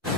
Dia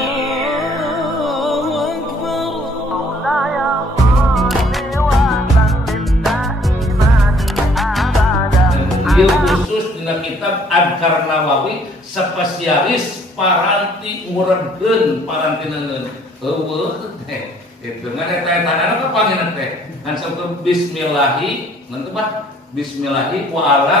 khusus dina kitab Adkar Nawawi spesialis paranti nguregkeun parantineun eueuh teh itu mah eta tanana apa panggilna teh kan sabtu bismillahi nanti bah bismillahi wa ala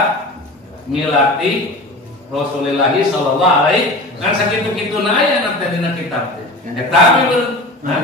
milati Rasulillahi sallallahu alaihi kan sakitu-kituna aya teh dina kitab teh eta nah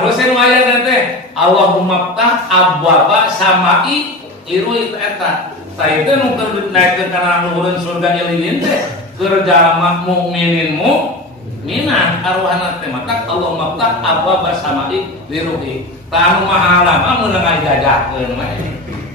terus anu aya teh Allahumma ftah abwaba samai irui eta tah teh nu keur naikeun kana luhureun surga ilinin teh keur jalma mukminin mukminah arwahna teh mata Allahumma ftah abwaba samai liruhi tah nu mahalama mun ngajajahkeun mah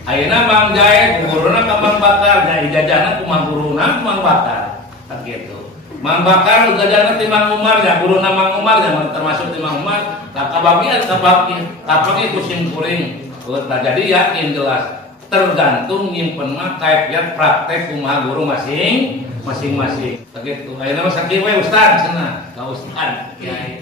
ayeuna Mang Jae guruna ka Mang Bakar nya ijazahna ku Mang guruna Mang Bakar tah kitu Mang Bakar ijazahna ti Mang Umar nya guruna Mang Umar nya termasuk ti Mang Umar tah kabagian itu simkuring tah jadi yakin jelas tergantung nyimpen mah kaifiat praktek kumaha guru masing-masing. Begitu. Ayeuna mah sakieu we ustaz cenah, ka ustaz kiai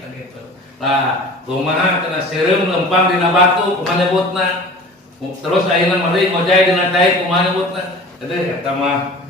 begitu. Tah, kumaha kana seureum lempang dina batu kumaha nyebutna. Terus ayeuna meureun ngojay dina tai kumaha nyebutna. Teu eta mah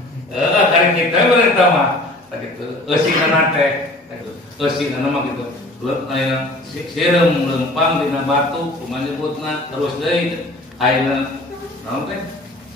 kari kita bener eta mah. Begitu. Eusinna teh. Eusinna mah kitu. Ayeuna seureum lempang dina batu kumaha nyebutna. Terus deui ayeuna naon teh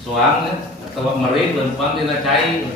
soang atau meri lempang dina cai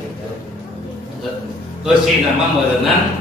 keusina mah meureunnan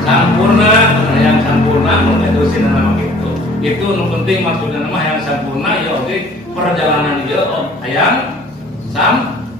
sampurna yang sampurna mun keusina nama kitu itu nu penting maksudna mah yang sampurna ya oge perjalanan ieu hayang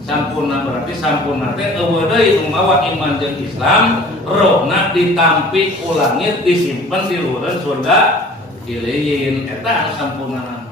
sampurna berarti sampurna teh eueuh deui nu mawa iman jeung Islam rohna ditampi ku langit disimpen di luhureun surga ilin eta anu sampurna.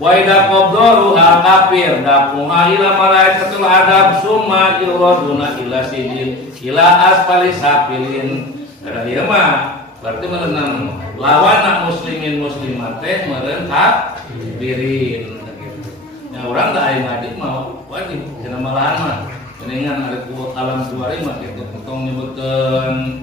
Wa idza qabdaru hal kafir dapunga ila malaikatul adab summa iraduna ila sijil ila asfali safilin kada ieu mah berarti meureun lawan muslimin muslimat teh meureun kafirin gitu. Nya urang da aya ngaji mah wajib cenah malahan mah geuningan ari ku alam suari mah kitu tong nyebutkeun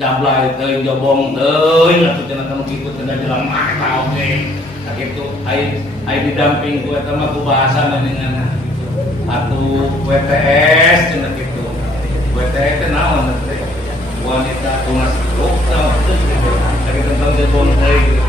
jablay teh jobong teh atuh cenah kanu kitu teh jelema mah oge gitu ai didamping ku eta mah ku bahasa dengan atuh WTS cenah kitu WTS teh naon teh wanita tunas ruk teh tentang jebon teh gitu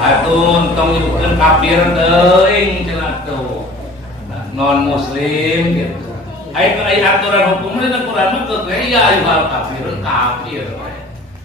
atuh tong nyebutkeun kafir teuing cenah tuh non muslim gitu ai aturan hukum dina Quran mah teu ya ayyuhal kafirun kafir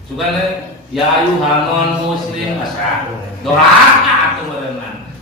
sugana ya ayyuhal non muslim asa doa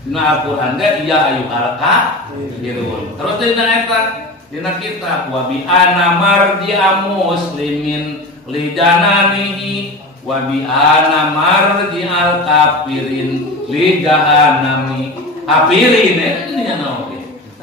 dina Al-Qur'an teh ya ayyuhal kafirun. Terus dina eta dina kitab wa bi ana marji'a muslimin li jananihi wa bi ana marji'al kafirin li jahannami. Kafirin ini anu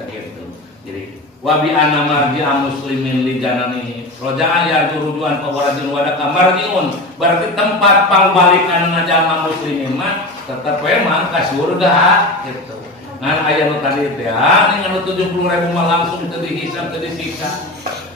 gitu. Jadi wa bi ana marji'a muslimin li jananihi. Roja'a ya turujuan kawarajun wadaka marji'un. Berarti tempat pangbalikan jalma muslimin mah tetap memang ke surga gitu. Ngan aya nu tadi teh ning anu 70.000 mah langsung teu dihisab teu disiksa.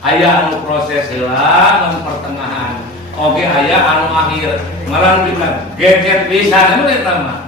Aya anu proses heula anu pertengahan. Oge aya anu akhir. Malah bisa geget pisan anu eta mah.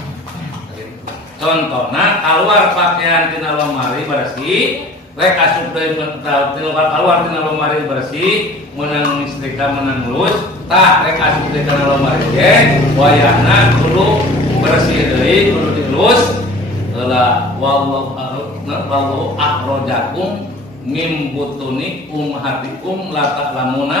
Contohna keluar pakaian tina lemari bersih, rek asup deui keluar tina lemari bersih, meunang istrika meunang lulus, tah rek asup deui tina lemari ge, wayahna kudu bersih deui, kudu dilus. Heula wallahu akhrajakum mim butuni ummahatikum la ta'lamuna.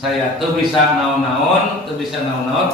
Saya teu bisa naon-naon, teu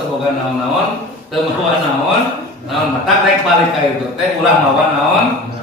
boga naon-naon, teu mawa naon mata rek balik ka itu teh ulah mawa naon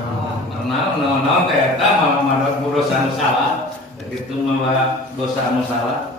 teh eta mah dosa nu salah. Kitu mawa dosa nu salah.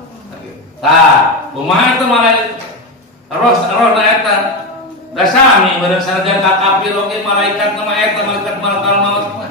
Tah, kumaha teh malah roh eta da sami beurang sareng ka kafir oge malaikat mah eta malaikat malakal maut mah.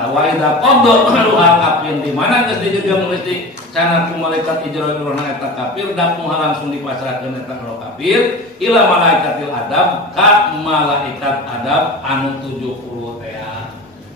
Tawa ida qadha luhal kafir di mana geus dijeugem mesti kana ku malaikat ijrohna eta kafir daku langsung dipasrahkeun eta kafir ila malaikatil adab ka malaikat adab anu 70 teh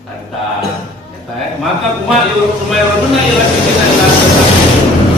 eta maka kumaha sumayroduna ila sijina ila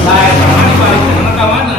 lain mana balikna ka mana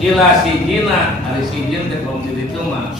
ila sijina ari sijin teh belum ditu mah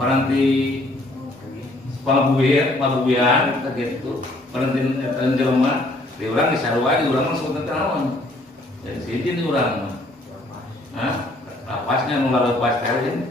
orang di Pabuyan gitu perentin jelema di urang di sarua di urang langsung tentang jadi sijin di urang lapasnya nu lepas teh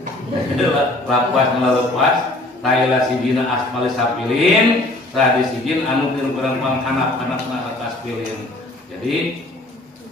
lapas nu lepas taila sijina asmali sapilin tadi sijin anu pirang panghanap-hanapna kaspilin jadi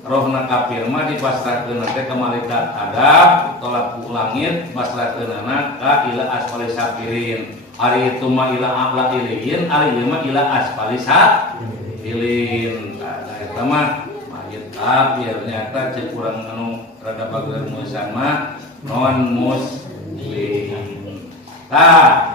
rohna kafir mah dipasrahkeun teh ka malaikat adab tolak ku langit pasrahkeunana ka ila asfali sapilin ari itu mah ila a'la ilin ari ieu mah ila asfali sapilin eta mah mayit kafir nyata ceuk urang anu rada bageus musan mah non muslim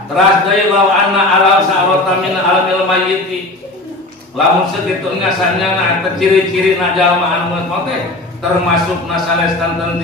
teras deui law anna alam sa'arata min alamil mayyiti lamun segitu ngasanya na eta ciri-ciri na jalma anu mati teh termasuk na salestan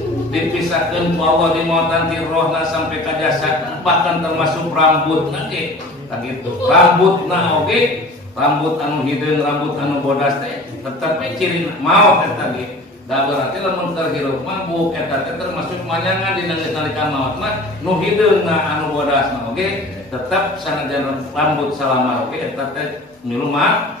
dipisahkeun ku Allah di mautan ti rohna sampai ka jasad bahkan termasuk rambutna ge kitu rambutna oge rambut anu hideung rambut anu bodas teh tetep ciri maot eta ge da berarti lamun terhirup mah buuk eta teh termasuk manyangan dina nalika maot mah nu hideungna anu bodasna oge tetep sanajan rambut salama oge eta teh milu mah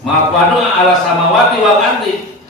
maqadu ala samawati wal ardi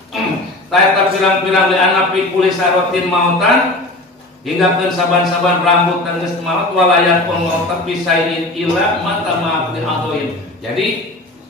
ta pirang-pirang li anapi kulisarotin mautan hinggakeun saban-saban rambut dan geus maot walayat pun tapi sayin ila mata maaf diadoin jadi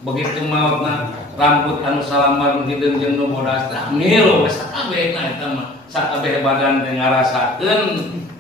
begitu mautna rambut anu salamar hideung jeung nu bodas tah milu wes sakabehna eta mah sakabeh badan teh ngarasakeun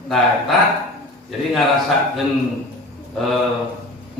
da eta jadi ngarasakeun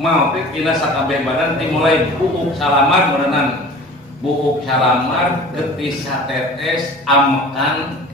maut teh kina sakabeh badan dimulai buuk salamar berenang buuk salamar getih satetes amekan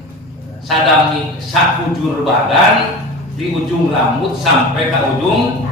sadami sakujur badan di ujung rambut sampai ke ujung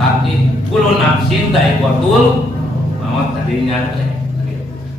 kaki kulun nafsin daikotul maut tadinya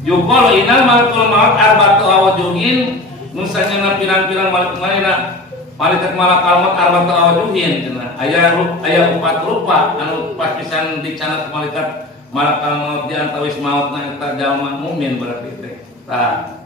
yukol inal malakul maut arbatu awajuhin nusanya pirang-pirang malaikat malakal maut arbatu awajuhin aya 4 rupa anu pas pisan dicanat malaikat malakal maut di antawis mautna eta jalma mukmin berarti teh tah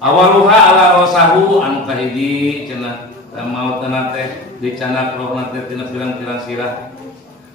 awaluha ala rosahu anu kahiji cenah mautna teh dicanat rohna teh tina pirang-pirang sirah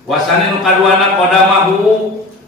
wasani nu kaduana qadamahu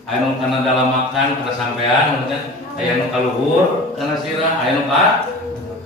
anu kana dalamakan kana sampean aya nu kaluhur kana sirah aya nu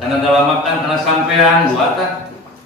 kana dalamakan kana sampean dua tah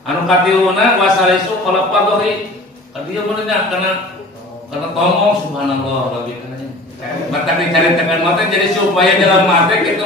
anu katiluna wasalisu qala qadhi kadieu beunanya kana tongong subhanallah lagi kana mata dicaritakeun mata jadi supaya dalam mata kita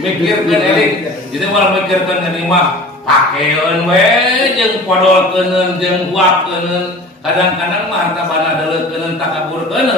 mikirkeun eling jadi malah mikirkeun geuning mah pakeun we jeung podolkeun jeung huapkeun kadang-kadang mah hartabana deuleukkeun takaburkeun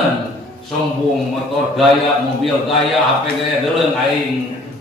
sombong motor gaya mobil gaya HP gaya deuleung aing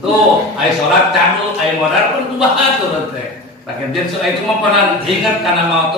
tuh ai salat cadu ai modal pun kumaha tuh teh saking jeung itu mah pernah ingat kana maot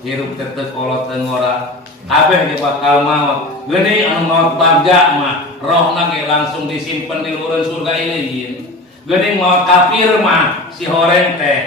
hirup teh teu kolot teu ngora kabeh ge bakal maot geuning anu maot bagja mah rohna ge langsung disimpen di lureun surga ilin geuning maot kafir mah si horeng teh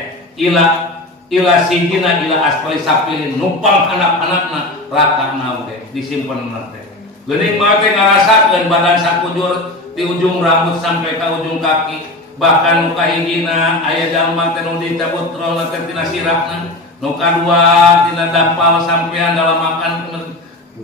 ila sijina ila asfali sapilin numpang anak-anakna rakana teh disimpen teh geuning maot teh ngarasakeun badan sakujur di ujung rambut sampai ke ujung kaki bahkan nu kahijina aya jalma teh nu dicabut rohna teh tina sirahna nu kadua tina dapal sampean dalam makan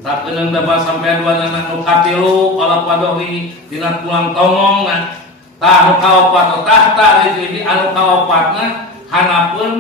tak keneung dapal sampean dua nana nu katilu qala padohi tina tulang tongongna tah nu kaopat tahta di anu kaopatna hanapeun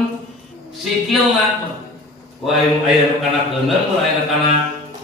sikilna wa aya nu kana keneung aya kana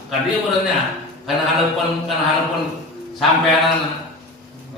kadieu beureunya kana hanapeun sampeanana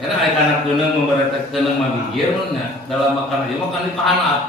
era aya kana keneung memberete keneung mah bigir nya dalam makan ieu makan di kahanap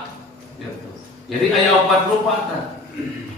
gitu. Jadi aya 4 rupa tah.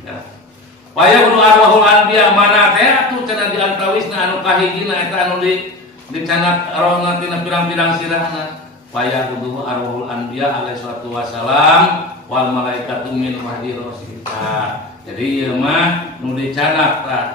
Ya. Paya kudu arwahul anbiya mana teh atuh cenah di antawisna anu kahijina eta anu dicanat rohna tina pirang-pirang sirahna. Paya kudu arwahul anbiya alaihi salatu wasalam wal malaikatu min wahdi rasulillah. Jadi ieu mah nu dicanat tah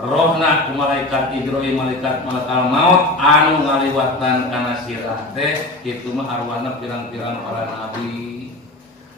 rohna ku malaikat Jibril malaikat malakal maut anu ngaliwatan kana sirah teh kitu mah arwana pirang-pirang para nabi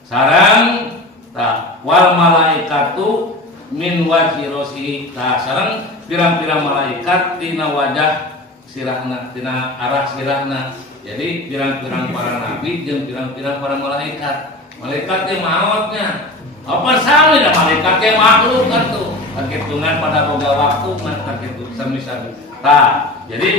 sareng tah wal malaikatu min wajhi rosihi tah sareng pirang-pirang malaikat tina wajah sirahna tina arah sirahna. Jadi pirang-pirang para nabi jeung pirang-pirang para malaikat. Malaikat teh maotnya apa sami da malaikat teh makhluk atuh kakitungan pada boga waktu mah kitu sami-sami. Tah jadi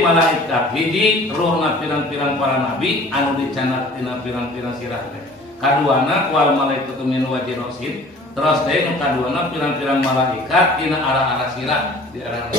malaikat hiji ruhna pirang-pirang para nabi anu dicanak tina pirang-pirang sirah teh. Kaduana wal malaikatu min wajhi rosihi. Terus deh nu kaduana pirang-pirang malaikat tina arah-arah sirah di arah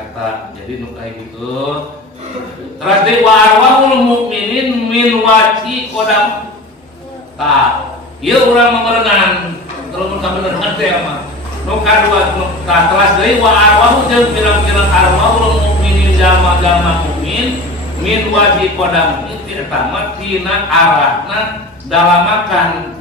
eta. Jadi nu kayak gitu. Terus deh wa arwahul mukminin min wajhi qadam. Tah, ieu urang memerengan terus mun kabeneran teh mah. Nu kadua tah terus deui wa arwahu jeung pirang-pirang arwahul mukminin jalma-jalma mukmin min wajhi qadam. Itu eta mah tina arahna dalamakan.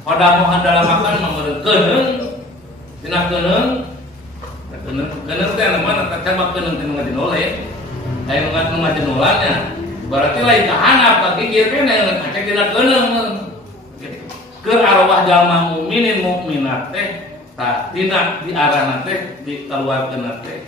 Qadamuhan dalamakan mangeureun keuneng tina keuneng. Keuneng teh mana tak coba keuneng teh ngaji nole. Aya nu ngaji nolanya. Berarti lain ka handap ka gigir kene ngacek tina keuneng. Keur arwah jalma mukminin mukminat teh tah tina di arahna teh dikeluarkeun teh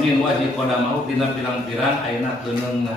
min wajhi qadamahu tina pirang-pirang ayeuna keunengna.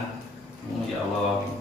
Ya Allah.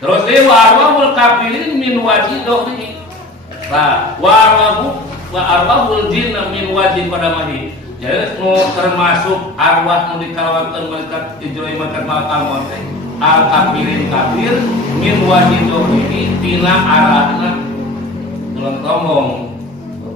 Terus deui wa arwahul kafirin min wajhi dohri. Tah wa arwahul jinna min wajhi qadamahi. Jadi termasuk arwah nu dikalawakeun malaikat Jibril malaikat malakal maut teh al kafirin kafir min wajhi dohri tina arahna tulang tombong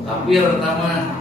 kafir tama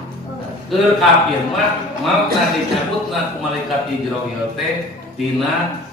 keur kafir mah mautna dicabutna ku malaikat Jibril teh tina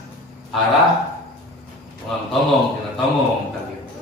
arah tulang tombong tina tombong tah kitu.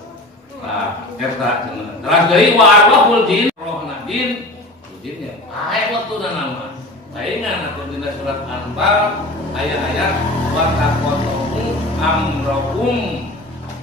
Nah eta cenah terus deui wa arwahul jin rohna jin jinnya aya waktuna nama saingan atuh dina surat Anfal aya-aya wa taqatum amrakum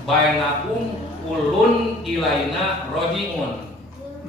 bainakum kulun ilaina rojiun.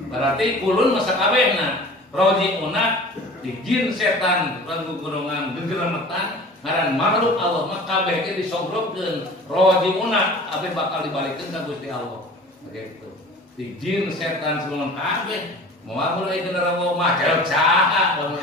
Berarti kulun masa kabehna rojiuna di jin setan lan golongan gegerametan ngaran makhluk Allah mah kabeh ge disogrogkeun rojiuna abeh bakal dibalikeun ka Gusti Allah begitu. Di jin setan semua kabeh moal mulai generawo mah jaluk saha lamun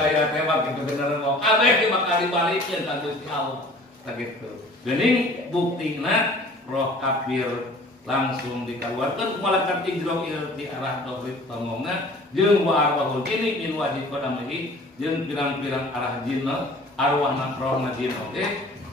aya tembak kitu generawo kabeh bakal dibalikeun ka Gusti Allah begitu. Geuning buktina roh kafir langsung dikeluarkan malaikat Jibril di arah dohrit tomongna jeung wa arwahul jinni min wajhi qadamihi jeung pirang-pirang arah jinna arwahna rohna jin oge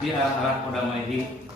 di arah qadamihi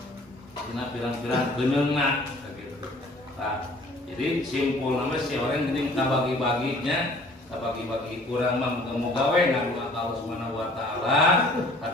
dina pirang-pirang keunengna gitu. Nah, jadi simpul nama si orang geuning kabagi-baginya kabagi-bagi kurang mah muga-muga we ngadu Allah Subhanahu wa taala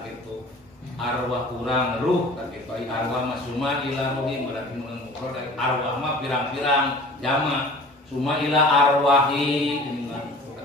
kitu. Arwah kurang ruh kitu arwah mah suma ila ruhi berarti mufrad arwah mah pirang-pirang jama suma ila arwahi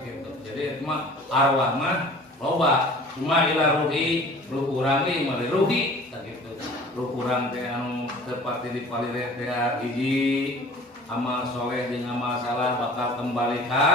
kitu. Jadi itu mah arwah mah loba suma ila ruhi ruh urang ieu mah ruhi kitu. Ruh urang teh anu teu pati dipalire teh hiji amal soleh jeung amal salah bakal kembali ka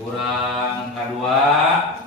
urang kadua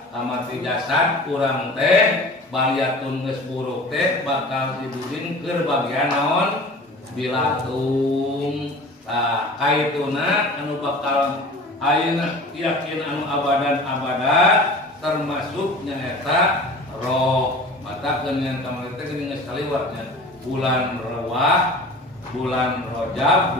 amati jasad urang teh baliatun geus buruk teh bakal dibudin keur bagian naon bilatung. Tah kaituna anu bakal ayeuna yakin anu abadan abadat termasuk nyaeta roh mata keunian kamari teh geuning geus kaliwatnya bulan Rewah bulan Rajab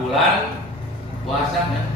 bulan puasanya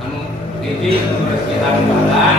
anu hiji bersihan badan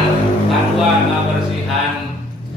kadua ngabersihan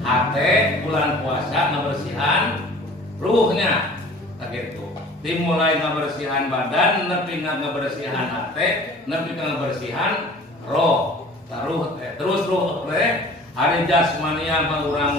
hate bulan puasa ngabersihan ruhnya gitu. Dimulai ngabersihan badan nepi ngabersihan hate nepi ngabersihan roh taruh terus ruh teh hari jasmania mah urang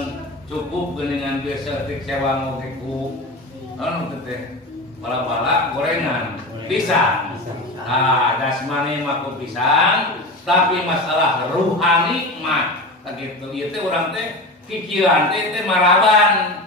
cukup geuningan biasa tik sewa ngogeku anu teh bala-bala gorengan pisang. Ah jasmani mah ku pisang tapi masalah ruhani mah gitu. Ieu teh urang teh pikiran teh maraban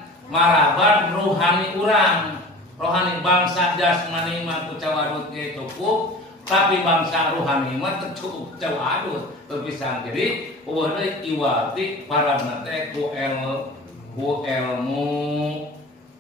rohani urang rohani bangsa jasmani mah ku cawarut ge cukup Tapi bangsa rohani mah cukup jauh adus berpisah. Jadi eueuh iwati paradna teh ku ilmu,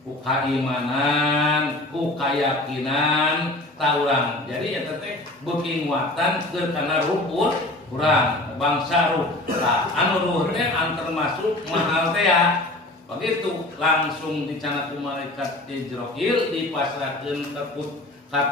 ku keimanan, ku keyakinan ta urang. Jadi eta teh beuki nguatan keur kana rumput urang bangsa ruh. Tah anu ruh teh antar masuk mahal teh ya. Begitu langsung dicana ku malaikat Israil dipasrahkeun ka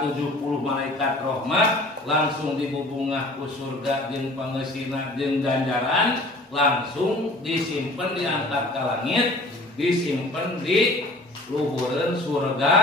70 malaikat rahmat langsung dibubungah ku surga jeung pangeusina jeung ganjaran langsung disimpen diangkat ka langit disimpen di luhureun surga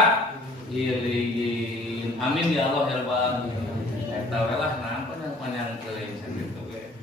iliin. Amin ya Allah ya rabbal alamin. Eta we lah naon panjang teuing sakitu ge.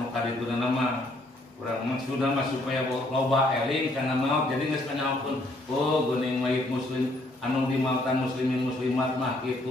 Nu kadituna mah urang maksudna mah supaya loba eling kana maot jadi geus kanyaokeun oh geuning mayit muslim anu di mautan muslimin muslimat mah kitu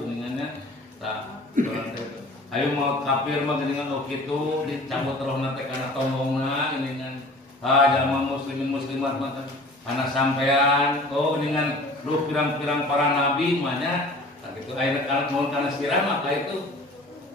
geuningannya tah urang teh ayo maot kafir mah geuningan oh kitu dicabut rohna teh kana tonggongna geuningan jalma muslimin muslimat mah kana sampean oh geuningan lu pirang-pirang para nabi mah nya tah kitu aya mun kana sirah mah ka itu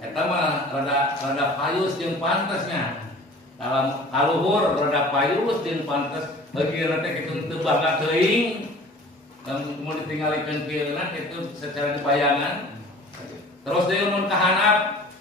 eta mah rada payus jeung pantesnya dalam kaluhur rada payus jeung pantes bagi teh kitu teu bangga teuing mun ditinggalikeun pieuna kitu secara dibayangan terus deui mun kahanap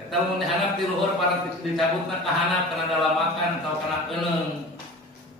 eta mun dihanap ti luhur para dicabutna kahanap kana dalamakan atau kana keneung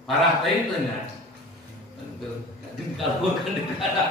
parah teuing teh nya kaluhur kan dikadap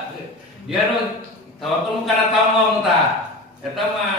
dia nu tawakal mun kana tongong tah eta mah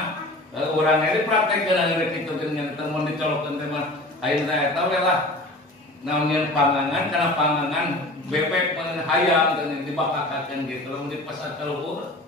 urang eri praktek geus kitu geuningan teh mun dicolokkeun teh mah ayeuna eta we lah naon pangangan kana pangangan bebek pangan hayam dan dibakakakeun gitu lamun di pasar kaluhur.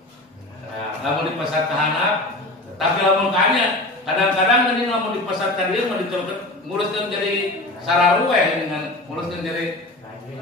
Nah, lamun di pasar kahanap tapi lamun kanya kadang-kadang geuning lamun di pasar ka dieu mah dicolokkeun nguruskeun jadi sararueh dengan nguruskeun jadi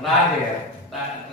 raja.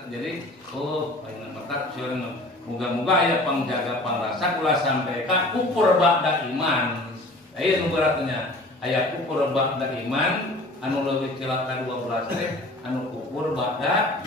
Jadi ayeuna mata sieun muga-muga aya pangjaga pangrasa kula sampai ka kufur ba'da iman. Aya nu beratnya aya kufur ba'da iman anu leuwih cilaka 12 teh anu kufur ba'da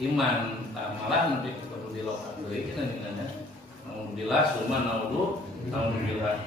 iman malah nanti kudu dilokan deui kita ninggalna alhamdulillah summa naudzu alhamdulillah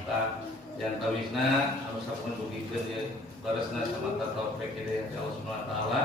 yang tawisna anu sampun dugikeun ya baresna samanta taufik dari Allah Subhanahu wa taala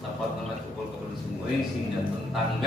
lapat nama kufur kepada simpuring sehingga tentang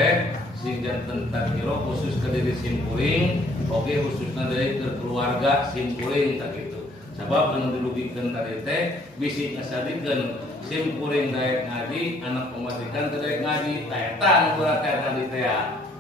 sehingga tentang kiro khusus ke diri simpuring oke khususna dari keluarga simpuring tak gitu sabab anu dirugikeun tadi teh bisi ngasadikeun simpuring daek ngaji anak pematikan teh daek ngaji ta eta anu berarti tadi teh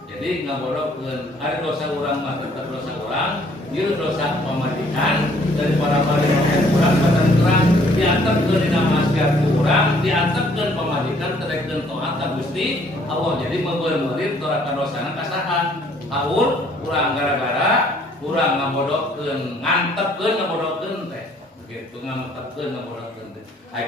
jadi ngaborokeun ari dosa urang mah tetep dosa urang ieu dosa pematikan dari para paling urang batan terang diantepkeun dina maksiat urang diantepkeun pematikan terekeun taat ka Gusti Allah jadi meubeul-meulit doraka dosana kasahan kaul urang gara-gara urang ngabodokeun ngantepkeun ngabodokeun teh begitu ngantepkeun ngabodokeun teh ai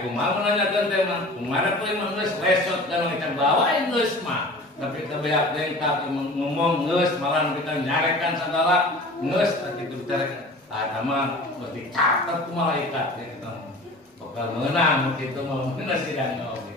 kumaha nanyakeun teh mah kumaha teh mah geus lesot kana ikan bawa geus mah tapi kebeak deui ka ngomong geus malah kita nyarekan sagala geus kitu bicara eta mah mesti catet ku malaikat kita bakal meunang kitu mah meunang sidang oge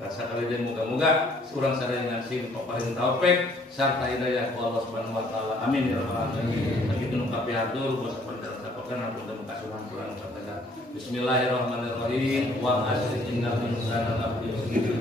rasa kalian moga-moga urang sadaya ngasih paparing taufik sarta hidayah Allah Subhanahu wa taala amin ya rabbal alamin sakitu nu kapihatur basa perkara sapakeun anu mudah kasuhan urang katakan bismillahirrahmanirrahim wa asri innal insana lafi khusr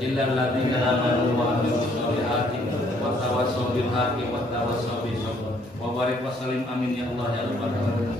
illa alladziina aamanu wa 'amilus shalihati wa tawassaw bil haqqi wa tawassaw bis sabr wa barik wa sallim amin ya Allah ya rabbal alamin